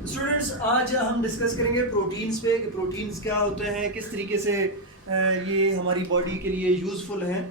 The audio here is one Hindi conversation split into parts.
स्टूडेंट्स, आज हम डिस्कस करेंगे प्रोटीन्स पे कि प्रोटीन्स क्या होते हैं, किस तरीके से ये हमारी बॉडी के लिए यूज़फुल हैं।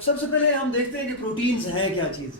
सबसे पहले हम देखते हैं कि प्रोटीन्स है क्या चीज़।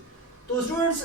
तो स्टूडेंट्स,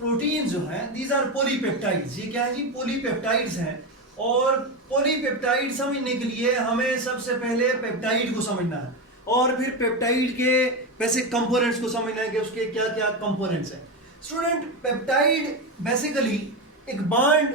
प्रोटीन्स जो हैं दीज आर पॉलीपेप्टाइड्स। ये क्या है जी? पॉलीपेप्टाइड्स हैं। और पॉलीपेप्टाइड समझने के लिए हमें सबसे पहले पेप्टाइड को समझना है और फिर पेप्टाइड के बेसिक कंपोनेंट्स को समझना है कि उसके क्या क्या कंपोनेंट्स हैं। स्टूडेंट, पेप्टाइड बेसिकली एक बांड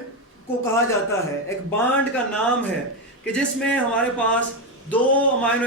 को कहा जाता है। एक बांड का नाम है कि जिसमें हमारे पास दो अमाइनो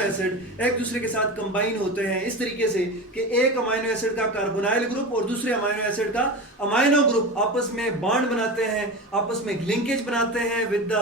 एसिड एक दूसरे के साथ कंबाइन होते हैं इस तरीके से कि एक अमाइनो एसिड का कार्बोनाइल ग्रुप और दूसरे अमाइनो एसिड का अमाइनो ग्रुप आपस में बॉन्ड बनाते हैं, आपस में लिंकेज बनाते हैं with the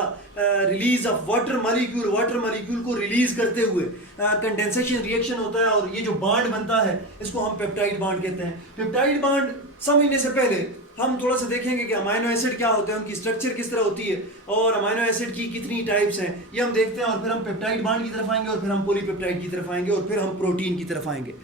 release of water molecule को रिलीज करते हुए कंडेंसेशन रिएक्शन होता है और ये जो बॉन्ड बनता है इसको हम पेप्टाइड बॉन्ड कहते हैं। पेप्टाइड बॉन्ड समझने से पहले हम थोड़ा सा देखेंगे कि अमाइनो एसिड क्या होते हैं, उनकी स्ट्रक्चर किस तरह होती है और अमाइनो एसिड की कितनी टाइप्स हैं, ये हम देखते हैं। और फिर हम पेप्टाइड बॉन्ड की तरफ आएंगे और फिर हम पॉलीपेप्टाइड की तरफ आएंगे और फिर हम प्रोटीन की तरफ आएंगे।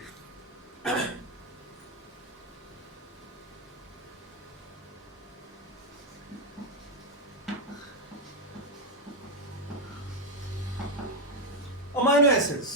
अमाइनो एसिड्स,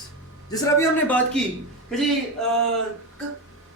जिस तरह अभी हमने बात की कि जी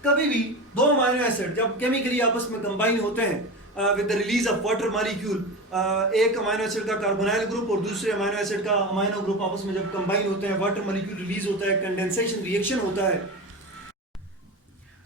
कभी भी दो अमाइनो एसिड जब केमिकली आपस में कंबाइन होते हैं with the release of water molecule, एक अमाइनो एसिड का कार्बोनाइल ग्रुप और दूसरे अमाइनो एसिड का अमाइनो ग्रुप आपस में जब कंबाइन होते हैं, वाटर मॉलिक्यूल रिलीज होता है, कंडेंसेशन रिएक्शन होता है।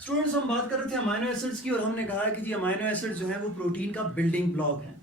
स्टूडेंट्स, हम बात कर रहे थे अमाइनो एसिड्स की और हमने कहा कि जी अमाइनो एसिड्स जो है वो प्रोटीन का बिल्डिंग ब्लॉक है।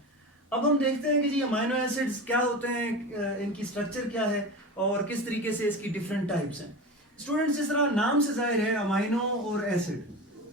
अब हम देखते हैं कि जी अमाइनो एसिड्स क्या होते हैं, इनकी स्ट्रक्चर क्या है और किस तरीके से इसकी डिफरेंट टाइप्स हैं। स्टूडेंट्स, जिस तरह नाम से जाहिर है अमाइनो और एसिड,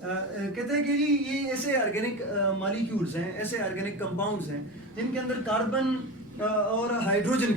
कहते हैं कि जी ये ऐसे ऑर्गेनिक मॉलिक्यूल्स हैं, ऐसे ऑर्गेनिक कंपाउंड्स हैं जिनके अंदर कार्बन और हाइड्रोजन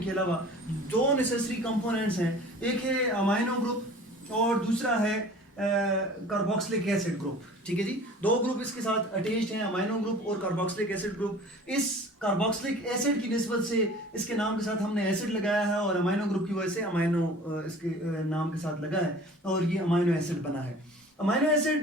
के अलावा दो नेसेसरी कंपोनेंट्स हैं। एक है अमाइनो ग्रुप और दूसरा है कार्बोक्सिलिक एसिड ग्रुप। ठीक है जी, दो ग्रुप इसके साथ अटैच्ड हैं, अमाइनो ग्रुप और कार्बोक्सिलिक एसिड ग्रुप। इस कार्बोक्सिलिक एसिड की निस्बत से इसके नाम के साथ हमने एसिड लगाया है और अमाइनो ग्रुप की वजह से अमाइनो इसके नाम के साथ लगा है और ये अमाइनो एसिड बना है। अमाइनो एसिड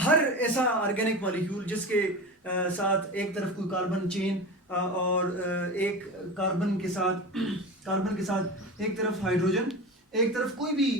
हर ऐसा ऑर्गेनिक मॉलिक्यूल जिसके साथ एक तरफ कोई कार्बन चेन और एक कार्बन के साथ एक तरफ हाइड्रोजन, एक तरफ कोई भी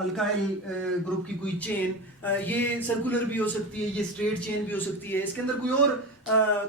अल्काइल ग्रुप की कोई चेन, ये सर्कुलर भी हो सकती है, ये स्ट्रेट चेन भी हो सकती है, इसके अंदर कोई और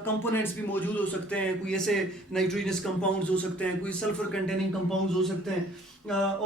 कंपोनेंट्स भी मौजूद हो सकते हैं, कोई ऐसे नाइट्रोजनस कंपाउंड्स हो सकते हैं, कोई सल्फर कंटेनिंग कंपाउंड्स हो सकते हैं।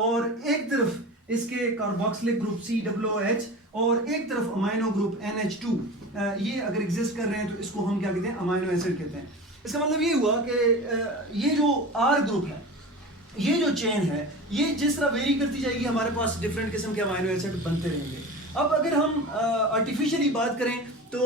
और एक तरफ इसके कार्बोक्सिलिक ग्रुप COOH और एक तरफ अमाइनो ग्रुप NH2, ये अगर एग्जिस्ट कर रहे हैं तो इसको हम क्या कहते हैं? अमाइनो एसिड कहते हैं। इसका मतलब ये हुआ कि ये जो R ग्रुप है, ये जो चेन है, ये जिस तरह वेरी करती जाएगी हमारे पास डिफरेंट किस्म के अमाइनो एसिड बनते रहेंगे। अब अगर हम आर्टिफिशियली बात करें तो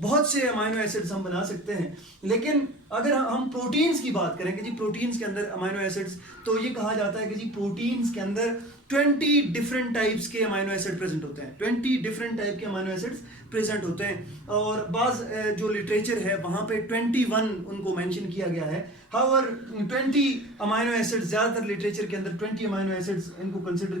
बहुत से अमाइनो एसिड्स हम बना सकते हैं, लेकिन अगर हम प्रोटीन्स की बात करें कि जी प्रोटीन्स के अंदर अमाइनो एसिड्स, तो ये कहा जाता है कि जी प्रोटीन्स के अंदर 20 डिफरेंट टाइप्स के अमाइनो एसिड प्रेजेंट होते हैं। 20 डिफरेंट टाइप के अमाइनो एसिड्स प्रेजेंट होते हैं और बाज़ जो लिटरेचर है वहाँ पे 21 उनको मेंशन किया गया है। हाउएवर 20 अमाइनो एसिड्स, ज़्यादातर लिटरेचर के अंदर 20 अमाइनो एसिड्स इनको कंसिडर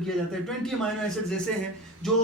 किया जाता है। 20 अमाइनो एसिड्स ऐसे हैं जो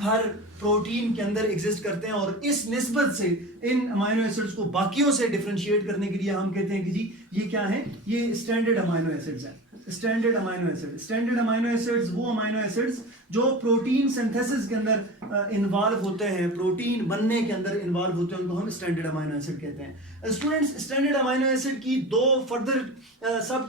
हर प्रोटीन के अंदर एग्जिस्ट करते हैं और इस निस्बत से इन अमाइनो एसिड्स को बाकियों से डिफरेंशिएट करने के लिए हम कहते हैं कि जी ये क्या है? ये स्टैंडर्ड अमाइनो एसिड्स हैं। स्टैंडर्ड अमाइनो एसिड्स वो अमाइनो एसिड्स जो प्रोटीन सिंथेसिस के अंदर इन्वॉल्व होते हैं, प्रोटीन बनने के अंदर इन्वॉल्व होते हैं, उनको हम स्टैंडर्ड अमाइनो एसिड कहते हैं। स्टूडेंट्स, स्टैंडर्ड अमाइनो एसिड की दो फर्दर सब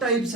टाइप्स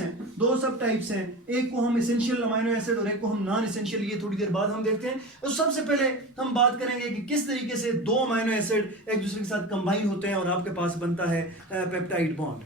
हैं। एक को हम एसेंशियल अमाइनो एसिड और एक को हम नॉन एसेंशियल, ये थोड़ी देर बाद हम देखते हैं। तो सबसे पहले हम बात करेंगे कि किस तरीके से दो अमाइनो एसिड एक दूसरे के साथ कंबाइन होते हैं और आपके पास बनता है peptide bond.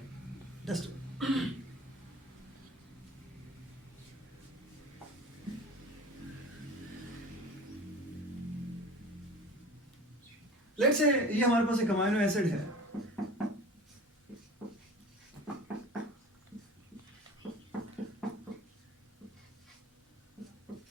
Just let's say ये हमारे पास एक अमाइनो एसिड है,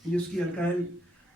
ये उसकी अल्काइल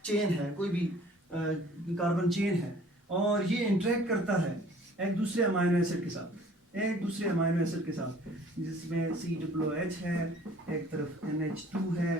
चेन है, कोई भी कार्बन चेन है और ये इंटरेक्ट करता है एक दूसरे अमाइनो एसिड के साथ, जिसमें COOH है, एक तरफ NH2 है,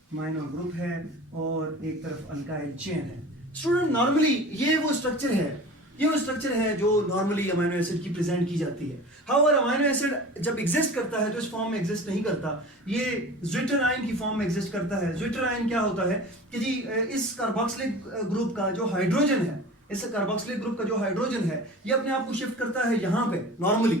अमाइनो ग्रुप है और एक तरफ अल्काइल चेन है। स्टूडेंट नॉर्मली ये वो स्ट्रक्चर है जो नॉर्मली अमाइनो एसिड की प्रेजेंट की जाती है। हाउएवर अमाइनो एसिड जब एग्जिस्ट करता है तो इस फॉर्म में एग्जिस्ट नहीं करता, ये ज्विटराइन की फॉर्म में एग्जिस्ट करता है। ज्विटराइन क्या होता है कि जी इस कार्बोक्सिलिक ग्रुप का जो हाइड्रोजन है, इस कार्बोक्सिलिक ग्रुप का जो हाइड्रोजन है ये अपने आप को शिफ्ट करता है यहाँ पे, नॉर्मली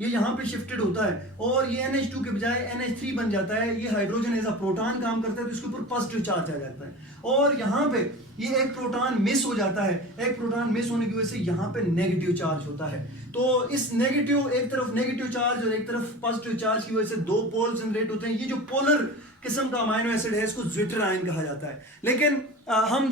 ये यहाँ पे शिफ्टेड होता है और ये NH2 के बजाय NH3 बन जाता है। ये हाइड्रोजन एज अ प्रोटॉन काम करता है तो इसके ऊपर पॉजिटिव चार्ज आ जाता है और यहाँ पे ये एक प्रोटॉन मिस हो जाता है। एक प्रोटॉन मिस होने की वजह से यहाँ पे नेगेटिव चार्ज होता है। तो इस नेगेटिव, एक तरफ नेगेटिव चार्ज और एक तरफ पॉजिटिव चार्ज की वजह से दो पोल जनरेट होते हैं। ये जो पोलर किस्म का अमाइनो एसिड है इसको ज्विटराइन कहा जाता है। लेकिन हम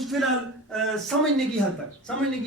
फिलहाल समझने की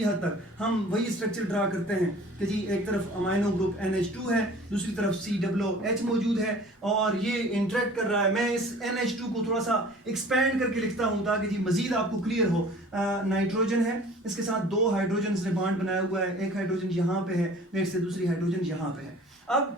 हद तक हम वही स्ट्रक्चर ड्रा करते हैं कि जी एक तरफ अमाइनो ग्रुप NH2 है, दूसरी तरफ COOH मौजूद है और ये इंटरेक्ट कर रहा है। मैं इस NH2 को थोड़ा सा एक्सपेंड करके लिखता हूँ ताकि जी मजीद आपको क्लियर हो। नाइट्रोजन है, इसके साथ दो हाइड्रोजन ने बॉन्ड बनाया हुआ है, एक हाइड्रोजन यहाँ पे है, नेक्स्ट से दूसरी हाइड्रोजन यहाँ पे है। अब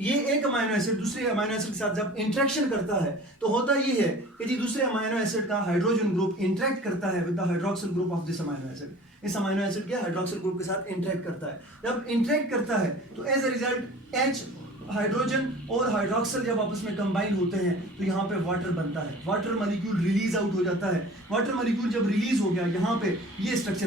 ये एक अमाइनो एसिड दूसरे अमाइनो एसिड के साथ जब इंटरेक्शन करता है तो होता ये है कि जी दूसरे अमाइनो एसिड का हाइड्रोजन ग्रुप इंटरेक्ट करता है with the hydroxyl group of this amino acid. इस अमाइनो एसिड के हाइड्रोक्सिल ग्रुप के साथ इंटरेक्ट करता है। जब इंटरेक्ट करता है तो as a result H hydrogen और हाइड्रोक्सिल जब आपस में कंबाइन होते हैं तो यहाँ पे वाटर बनता है, वाटर मॉलिक्यूल रिलीज आउट हो जाता है। वाटर मॉलिक्यूल जब रिलीज हो गया यहाँ पे ये स्ट्रक्चर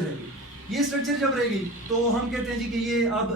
रहेगी। ये स्ट्रक्चर जब रहेगी तो हम कहते हैं जी कि ये अब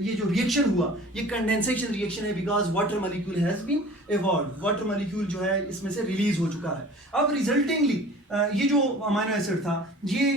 ये जो रिएक्शन हुआ ये कंडेंसेशन रिएक्शन है because water molecule has been evolve. Water molecule जो है इसमें से रिलीज हो चुका है। अब रिजल्टिंगली ये जो अमाइनो एसिड था ये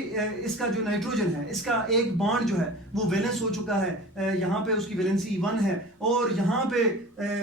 इसका जो नाइट्रोजन है इसका एक बॉन्ड जो है वो वैलेंस हो चुका है। यहाँ पे उसकी वैलेंसी 1 है और यहाँ पे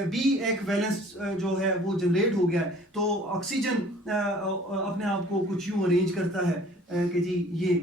भी एक वैलेंस जो है वो जनरेट हो गया है। तो ऑक्सीजन अपने आप को कुछ यूं अरेंज करता है कि जी ये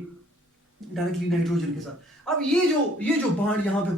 डायरेक्टली नाइट्रोजन के साथ। अब ये जो बॉन्ड यहाँ पे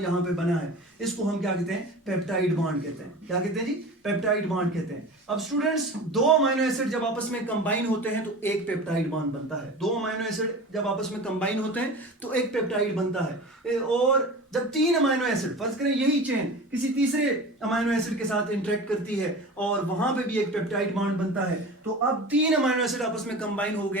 बना है, इसको हम क्या कहते हैं? पेप्टाइड बॉन्ड कहते हैं। क्या कहते हैं जी? पेप्टाइड बॉन्ड कहते हैं। अब स्टूडेंट्स दो अमाइनो एसिड जब आपस में कंबाइन होते हैं तो एक पेप्टाइड बॉन्ड बनता है। दो अमाइनो एसिड जब आपस में कंबाइन होते हैं तो एक पेप्टाइड बनता है। और जब तीन अमाइनो एसिड, फर्ज करें यही चेन किसी तीसरे अमाइनो एसिड के साथ इंटरेक्ट करती है और वहां पे भी एक पेप्टाइड बॉन्ड बनता है, तो अब तीन अमाइनो एसिड आपस में कंबाइन हो गए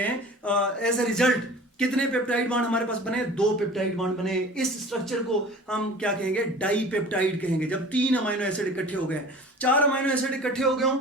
हैं। एज अ रिजल्ट कितने पेप्टाइड बॉन्ड हमारे पास बने? दो पेप्टाइड बॉन्ड बने। इस स्ट्रक्चर को हम क्या कहेंगे? डाइपेप्टाइड कहेंगे। जब तीन अमाइनो एसिड इकट्ठे हो गए, चार अमाइनो एसिड इकट्ठे हो गए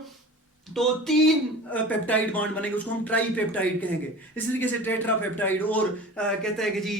तो तीन पेप्टाइड बॉन्ड बनेंगे, उसको हम ट्राइपेप्टाइड कहेंगे। इसी तरीके से टेट्रापेप्टाइड और कहते हैं कि जी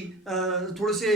थोड़े से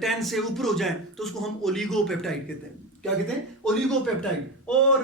10 से ऊपर हो जाए तो उसको हम ओलिगोपेप्टाइड कहते हैं। क्या कहते हैं? ओलिगोपेप्टाइड। और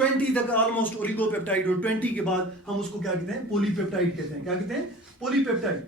20 तक ऑलमोस्ट ओलिगोपेप्टाइड और 20 के बाद हम उसको क्या कहते हैं? पॉलीपेप्टाइड कहते हैं। क्या कहते हैं? पॉलीपेप्टाइड।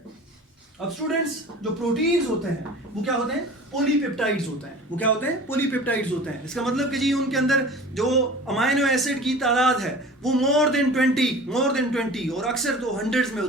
अब स्टूडेंट्स जो प्रोटीन्स होते हैं वो क्या होते हैं? पॉलीपेप्टाइड्स होते हैं। वो क्या होते हैं? पॉलीपेप्टाइड्स होते हैं। इसका मतलब कि जी उनके अंदर जो अमाइनो एसिड की तादाद है वो मोर देन 20 और अक्सर तो हंड्रेड्स में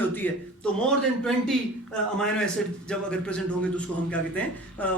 होती है। तो मोर देन 20 अमाइनो एसिड जब अगर प्रेजेंट होंगे तो उसको हम क्या कहते हैं?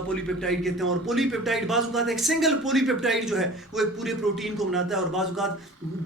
पॉलीपेप्टाइड कहते हैं। और पॉलीपेप्टाइड बाज़ औक़ात एक सिंगल पॉलीपेप्टाइड जो है वो एक पूरे प्रोटीन को बनाता है और बाज़ औक़ात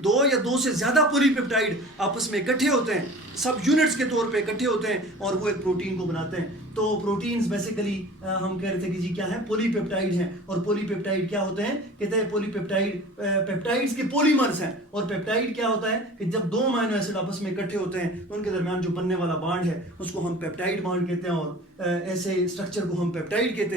दो या दो से ज़्यादा पॉलीपेप्टाइड आपस में इकट्ठे होते हैं, सब यूनिट्स के तौर पे इकट्ठे होते हैं और वो एक प्रोटीन को बनाते हैं। तो प्रोटीन्स बेसिकली हम कह रहे थे कि जी क्या है? पॉलीपेप्टाइड हैं। और पॉलीपेप्टाइड क्या होते हैं? कहते हैं पॉलीपेप्टाइड पेप्टाइड्स के पॉलीमर्स हैं। और पेप्टाइड क्या होता है कि जब दो अमाइनो एसिड आपस में इकट्ठे होते हैं तो उनके दरमियान जो बनने वाला बॉन्ड है उसको हम पेप्टाइड बॉन्ड कहते हैं और ऐसे स्ट्रक्चर को हम पेप्टाइड कहते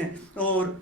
हैं। और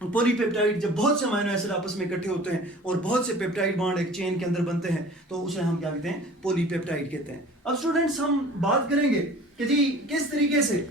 पॉलीपेप्टाइड जब बहुत से अमाइनो एसिड आपस में इकट्ठे होते हैं और बहुत से पेप्टाइड बॉन्ड एक चेन के अंदर बनते हैं तो उसे हम क्या कहते हैं? पॉलीपेप्टाइड कहते हैं। अब स्टूडेंट्स हम बात करेंगे कि जी किस तरीके से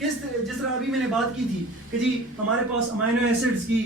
जिस तरह अभी मैंने बात की थी कि जी हमारे पास अमाइनो एसिड्स की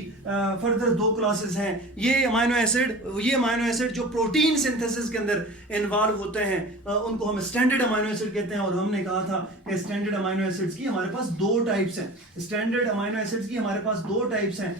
फर्दर दो क्लासेस हैं। ये अमाइनो एसिड जो प्रोटीन सिंथेसिस के अंदर इन्वॉल्व होते हैं उनको हम स्टैंडर्ड अमाइनो एसिड कहते हैं। और हमने कहा था कि स्टैंडर्ड अमाइनो एसिड्स की हमारे पास दो टाइप्स हैं। स्टैंडर्ड अमाइनो एसिड्स की हमारे पास दो टाइप्स हैं।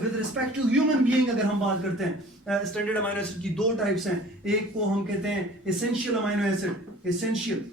With respect to human being अगर हम बात करते हैं स्टैंडर्ड अमाइनो एसिड की दो टाइप्स हैं। एक को हम कहते हैं एसेंशियल अमाइनो एसिड, एसेंशियल,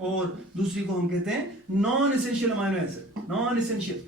और दूसरी को हम कहते हैं non essential amino acid, non essential.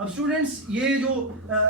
अब स्टूडेंट्स ये जो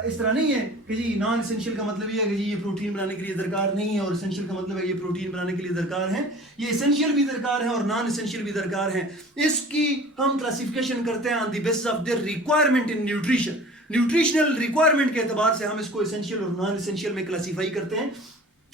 इस तरह नहीं है कि जी नॉन एसेंशियल का मतलब ये है कि जी ये प्रोटीन बनाने के लिए दरकार नहीं है और एसेंशियल का मतलब है ये प्रोटीन बनाने के लिए दरकार है। ये एसेंशियल भी दरकार है और नॉन एसेंशियल भी दरकार है। इसकी हम क्लासिफिकेशन करते हैं on the basis of their requirement in nutrition. Nutritional requirement के एतबार से हम इसको एसेंशियल और नॉन एसेंशियल में क्लासीफाई करते हैं।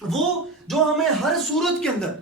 वो जो हमें हर सूरत के अंदर,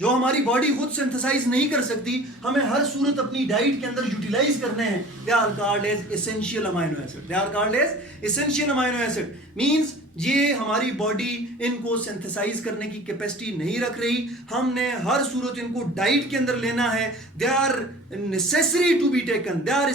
जो हमारी बॉडी खुद सिंथेसाइज नहीं कर सकती, हमें हर सूरत अपनी डाइट के अंदर यूटिलाइज करने हैं, they are called as essential amino acid. They are called as essential amino acid means ये हमारी बॉडी इनको सिंथेसाइज करने की कैपेसिटी नहीं रख रही, हमने हर सूरत इनको डाइट के अंदर लेना है। They are necessary to be taken, they are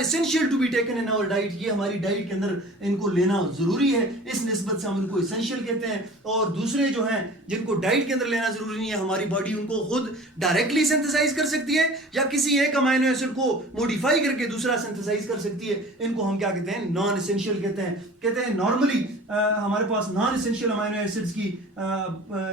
essential to be taken in our diet. ये हमारी डाइट के अंदर इनको लेना जरूरी है, इस निस्बत से हम इनको एसेंशियल कहते हैं। और दूसरे जो हैं जिनको डाइट के अंदर लेना जरूरी नहीं है, हमारी बॉडी उनको खुद डायरेक्टली सिंथेसाइज कर सकती है या किसी एक अमाइनो एसिड को मॉडिफाई करके दूसरा सिंथेसाइज कर सकती है। इनको हम क्या कहते हैं? नॉन एसेंशियल कहते हैं। नॉर्मली हमारे पास नॉन एसेंशियल अमाइनो एसिड्स की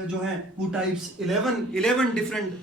जो है वो टाइप्स 11 डिफरेंट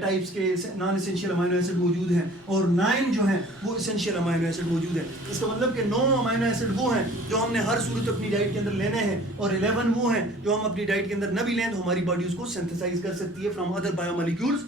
टाइप्स के नॉन एसेंशियल अमाइनो एसिड मौजूद हैं और 9 जो हैं वो एसेंशियल अमाइनो एसिड मौजूद है। इसका मतलब कि 9 अमाइनो एसिड वो हैं जो हमने हर सूरत अपनी डाइट के अंदर लेने हैं और 11 वो हैं जो हम अपनी डाइट के अंदर न भी लें तो हमारी बॉडी उसको सिंथेसाइज कर सकती है फ्रॉम अदर बायोमोलिक्यूल्स।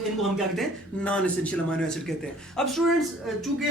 इनको हम क्या कहते हैं? नॉन एसेंशियल अमाइनो एसिड कहते हैं। अब स्टूडेंट्स, चूंकि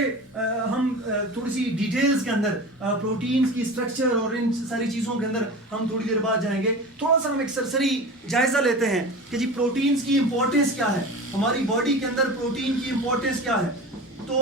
हम थोड़ी सी डिटेल्स के अंदर प्रोटीन्स की स्ट्रक्चर और इन सारी चीज़ों के अंदर हम थोड़ी देर बाद जाएंगे, थोड़ा सा हम एक सरसरी जायजा लेते हैं कि जी प्रोटीन्स की इंपॉर्टेंस क्या है, हमारी बॉडी के अंदर प्रोटीन की इंपॉर्टेंस क्या है। तो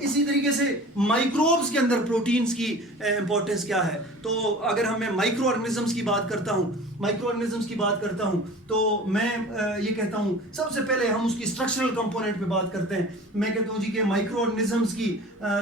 इसी तरीके से माइक्रोब्स के अंदर प्रोटीन्स की इंपॉर्टेंस क्या है। तो अगर मैं माइक्रो ऑर्गेनिजम्स की बात करता हूं तो मैं ये कहता हूं सबसे पहले हम उसकी स्ट्रक्चरल कंपोनेंट पे बात करते हैं। मैं कहता हूं जी कि माइक्रो ऑर्गेनिजम्स की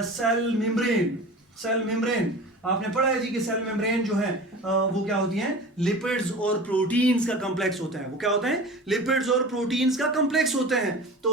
सेल मेम्ब्रेन आपने पढ़ा है जी कि सेल मेम्ब्रेन जो है वो क्या होती हैं? लिपिड्स और प्रोटीन्स का कॉम्प्लेक्स होता है। वो क्या होते हैं? लिपिड्स और प्रोटीन्स का कॉम्प्लेक्स होते हैं। तो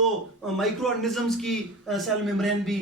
माइक्रो ऑर्गेनिजम्स की सेल मेम्ब्रेन भी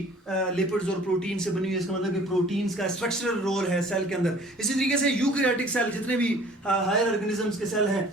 लिपिड्स और प्रोटीन से बनी हुई है। इसका मतलब कि प्रोटीन्स का स्ट्रक्चरल रोल है सेल के अंदर। इसी तरीके से यूकैरियोटिक सेल, जितने भी हायर ऑर्गेनिजम्स के सेल हैं,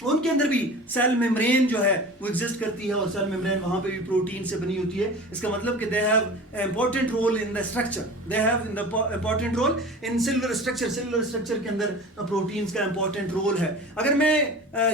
उनके अंदर भी सेल मेम्ब्रेन जो है वो एग्जिस्ट करती है और सेल मेम्ब्रेन वहां पे भी प्रोटीन से बनी होती है। इसका मतलब कि they have important role in the structure, they have important role in cellular structure के अंदर प्रोटीन्स का इंपॉर्टेंट रोल है। अगर मैं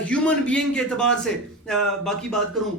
ह्यूमन बीइंग के एतबार से बाकी बात करूं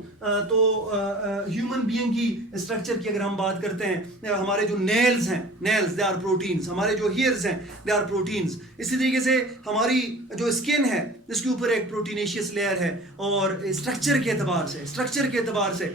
तो ह्यूमन बीइंग की स्ट्रक्चर की अगर हम बात करते हैं, हमारे जो नेल्स दे आर प्रोटीन्स, हमारे जो हेयर्स हैं दे आर प्रोटीन्स। इसी तरीके से हमारी जो स्किन है जिसके ऊपर एक प्रोटीनेशियस लेयर है और स्ट्रक्चर के एतबार से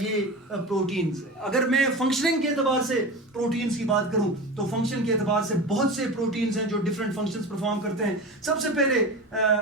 ये प्रोटीन्स। अगर मैं फंक्शनिंग के एतबार से प्रोटीन्स की बात करूं तो फंक्शन के एतबार से बहुत से प्रोटीन्स हैं जो डिफरेंट फंक्शंस परफॉर्म करते हैं। सबसे पहले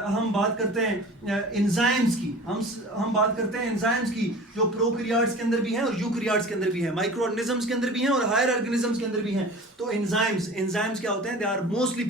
हम बात करते हैं एंजाइम्स की। हम बात करते हैं एंजाइम्स की जो प्रोकैरियोट्स के अंदर भी हैं और यूकैरियोट्स के अंदर भी हैं, माइक्रो ऑर्गेनिजम्स के अंदर भी हैं और हायर ऑर्गेनिजम्स के अंदर भी हैं। तो एंजाइम्स क्या होते हैं? They are mostly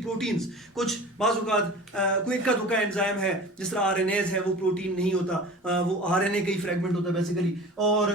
proteins. कुछ बाज़ औक़ात कोई इक्का दुक्का एंजाइम है, जिस तरह आरएनएज है, वो प्रोटीन नहीं होता, वो आरएनए का ही फ्रेगमेंट होता है बेसिकली। और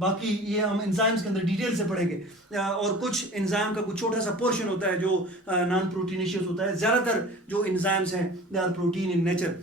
बाकी ये हम एंजाइम्स के अंदर डिटेल से पढ़ेंगे। और कुछ एंजाइम का कुछ छोटा सा पोर्शन होता है जो नॉन प्रोटीनेशियस होता है। ज़्यादातर जो एंजाइम्स हैं they are protein in nature.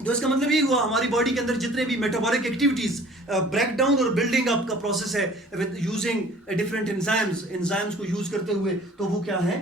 तो इसका मतलब ये हुआ हमारी बॉडी के अंदर जितने भी मेटाबॉलिक एक्टिविटीज, ब्रेक डाउन और बिल्डिंग अप का प्रोसेस है विद यूजिंग डिफरेंट एंजाइम्स को यूज करते हुए, तो वो क्या है?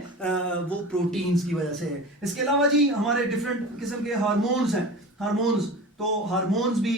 वो प्रोटीन्स की वजह से है। इसके अलावा जी हमारे डिफरेंट किस्म के हार्मोन्स हैं। तो हार्मोन्स भी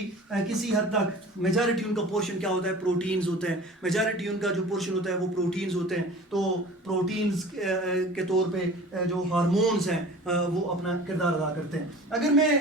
किसी हद तक मेजॉरिटी उनका पोर्शन क्या होता है? प्रोटीन्स होते हैं। मेजॉरिटी उनका जो पोर्शन होता है वो प्रोटीन्स होते हैं। तो प्रोटीन्स के तौर पे जो हार्मोन्स हैं वो अपना किरदार अदा करते हैं। अगर मैं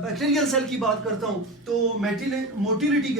बैक्टीरियल सेल की बात करता हूँ तो मोटिलिटी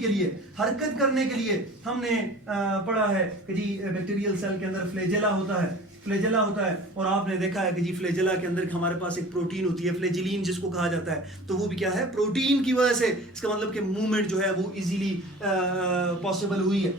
के लिए हरकत करने के लिए हमने पढ़ा है कि जी बैक्टीरियल सेल के अंदर फ्लैजेला होता है और आपने देखा है कि जी फ्लैजेला के अंदर हमारे पास एक प्रोटीन होती है, फ्लैजिलिन जिसको कहा जाता है। तो वो भी क्या है? प्रोटीन की वजह से इसका मतलब कि मूवमेंट जो है वो इजीली पॉसिबल हुई है।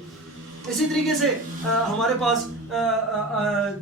इसी तरीके से हमारे पास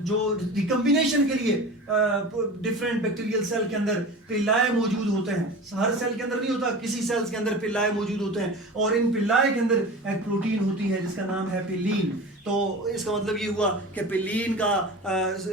जो रिकम्बिनेशन के लिए डिफरेंट बैक्टीरियल सेल के अंदर पिल्लाए मौजूद होते हैं। हर सेल के अंदर नहीं होता, किसी सेल्स के अंदर पिल्लाए मौजूद होते हैं और इन पिल्लाए के अंदर एक प्रोटीन होती है जिसका नाम है पिलीन। तो इसका मतलब ये हुआ कि पिलीन का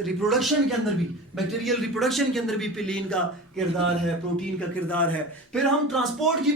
रिप्रोडक्शन के अंदर भी, बैक्टीरियल रिप्रोडक्शन के अंदर भी पिलीन का किरदार है, प्रोटीन का किरदार है। फिर हम ट्रांसपोर्ट की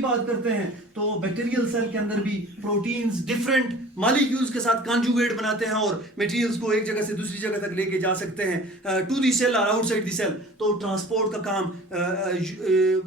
बात करते हैं तो बैक्टीरियल सेल के अंदर भी प्रोटीन्स डिफरेंट मॉलिक्यूल्स के साथ कॉन्जुगेट बनाते हैं और मटेरियल्स को एक जगह से दूसरी जगह तक लेके जा सकते हैं टू दी सेल और आउटसाइड दी सेल। तो ट्रांसपोर्ट का काम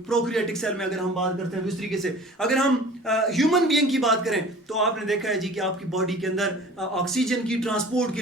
प्रोकैरियोटिक सेल में अगर हम बात करते हैं इस तरीके से। अगर हम ह्यूमन बीइंग की बात करें तो आपने देखा है जी कि आपकी बॉडी के अंदर ऑक्सीजन की ट्रांसपोर्ट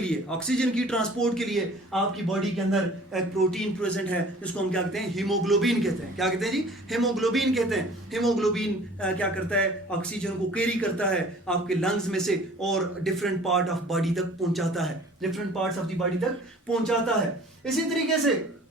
के लिए आपकी बॉडी के अंदर एक प्रोटीन प्रेजेंट है जिसको हम क्या कहते हैं, हीमोग्लोबिन कहते हैं। क्या कहते हैं जी, हीमोग्लोबिन कहते हैं। हीमोग्लोबिन क्या करता है, ऑक्सीजन को कैरी करता है आपके लंग्स में से और डिफरेंट पार्ट ऑफ बॉडी तक पहुंचाता है, different parts of the body तक पहुंचाता है। इसी तरीके से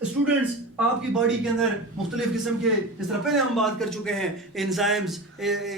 स्टूडेंट्स आपकी बॉडी के अंदर मुख्तलिफ किस्म के, जिस तरह पहले हम बात कर चुके हैं, एंजाइम्स,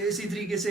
इसी तरीके से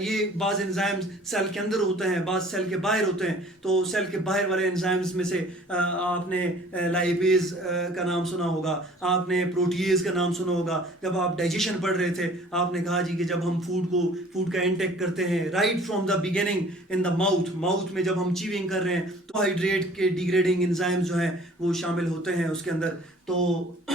ये बाज़ एंजाइम्स सेल के अंदर होते हैं, बाज़ सेल के बाहर होते हैं। तो सेल के बाहर वाले एंजाइम्स में से आपने लाइपेज का नाम सुना होगा, आपने प्रोटीएज का नाम सुना होगा। जब आप डाइजेशन पढ़ रहे थे आपने कहा जी कि जब हम फूड का इंटेक करते हैं right from the beginning in the mouth में जब हम चीविंग कर रहे हैं तो हाइड्रेट के डिग्रेडिंग एंजाइम्स जो हैं वो शामिल होते हैं उसके अंदर। तो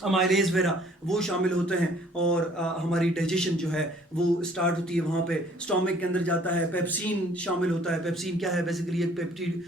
अमाइलेज वगैरह वो शामिल होते हैं और हमारी डाइजेशन जो है वो स्टार्ट होती है वहाँ पे। स्टोमक के अंदर जाता है, पेप्सिन शामिल होता है। पेप्सिन क्या है, बेसिकली एक पेप्टिड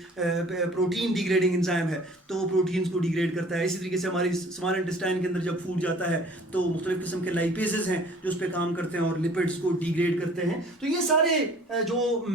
प्रोटीन डिग्रेडिंग एंजाइम है, तो वो प्रोटीन्स को डिग्रेड करता है। इसी तरीके से हमारी स्मॉल इंटेस्टाइन के अंदर जब फूड जाता है तो मुख्तलिफ किस्म के लाइपेजेस हैं जो उस पर काम करते हैं और लिपिड्स को डिग्रेड करते हैं। तो ये सारे जो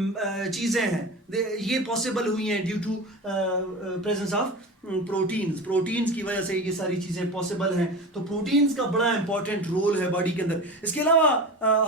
चीज़ें हैं ये पॉसिबल हुई हैं due to presence of proteins की वजह से ये सारी चीज़ें पॉसिबल हैं। तो प्रोटीन्स का बड़ा इंपॉर्टेंट रोल है बॉडी के अंदर। इसके अलावा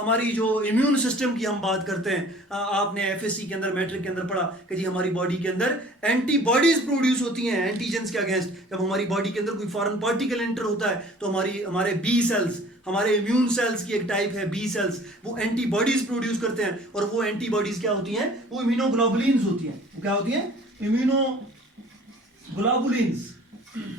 हमारी जो इम्यून सिस्टम की हम बात करते हैं, आपने एफएससी के अंदर, मैट्रिक के अंदर पढ़ा कि जी हमारी बॉडी के अंदर एंटीबॉडीज प्रोड्यूस होती हैं एंटीजेंस के अगेंस्ट। जब हमारी बॉडी के अंदर कोई फॉरेन पार्टिकल एंटर होता है तो हमारे बी सेल्स, हमारे इम्यून सेल्स की एक टाइप है बी सेल्स, वो एंटीबॉडीज प्रोड्यूस करते हैं और वो एंटीबॉडीज क्या होती हैं, वो इम्यूनोग्लोबुलिन्स होती हैं। क्या होती हैं, इम्यूनोग्लोबुलिन्स।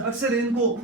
अक्सर इनको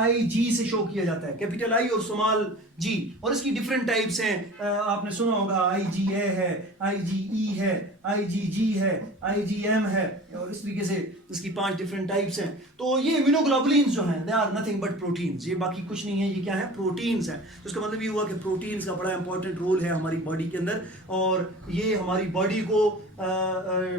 IG से शो किया जाता है, कैपिटल I और स्मॉल G, और इसकी डिफरेंट टाइप्स हैं। आपने सुना होगा IgA है, IgE है, IgG है, IgM है, और इस तरीके से इसकी 5 डिफरेंट टाइप्स हैं। तो ये इम्यूनोग्लोबुलिन्स जो हैं they are nothing but proteins, ये बाकी कुछ नहीं है, ये क्या है, प्रोटीन्स हैं। तो इसका मतलब ये हुआ कि प्रोटीन्स का बड़ा इंपॉर्टेंट रोल है हमारी बॉडी के अंदर और ये हमारी बॉडी को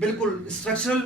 बिल्कुल स्ट्रक्चरल,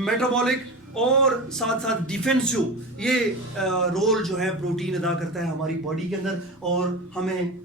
मेटाबॉलिक और साथ साथ डिफेंस जो ये रोल जो है प्रोटीन अदा करता है हमारी बॉडी के अंदर, और हमें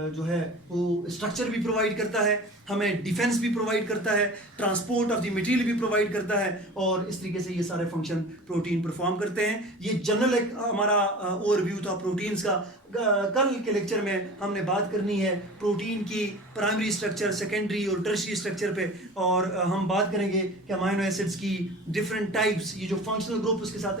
जो है वो स्ट्रक्चर भी प्रोवाइड करता है, हमें डिफेंस भी प्रोवाइड करता है, ट्रांसपोर्ट ऑफ द मटेरियल भी प्रोवाइड करता है, और इस तरीके से ये सारे फंक्शन प्रोटीन परफॉर्म करते हैं। ये जनरल एक हमारा ओवरव्यू था प्रोटीन्स का। कल के लेक्चर में हमने बात करनी है प्रोटीन की प्राइमरी स्ट्रक्चर, सेकेंडरी और टर्शियरी स्ट्रक्चर पे, और हम बात करेंगे कि अमाइनो एसिड्स की डिफरेंट टाइप्स, ये जो फंक्शनल ग्रुप उसके साथ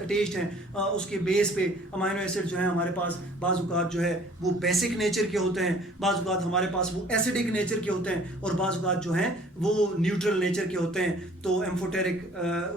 अटैच्ड हैं उसके बेस पे अमाइनो एसिड जो है हमारे पास बाज़-औक़ात जो है वो बेसिक नेचर के होते हैं, बाज़-औक़ात हमारे पास वो एसिडिक नेचर के होते हैं, और बाज़-औक़ात जो हैं वो न्यूट्रल नेचर के होते हैं। तो एम्फोटेरिक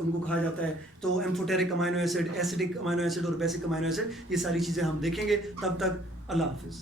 उनको कहा जाता है। तो amphoteric amino acid, acidic amino acid और बेसिक अमाइनो एसिड, ये सारी चीज़ें हम देखेंगे। तब तक अल्लाह हाफिज़।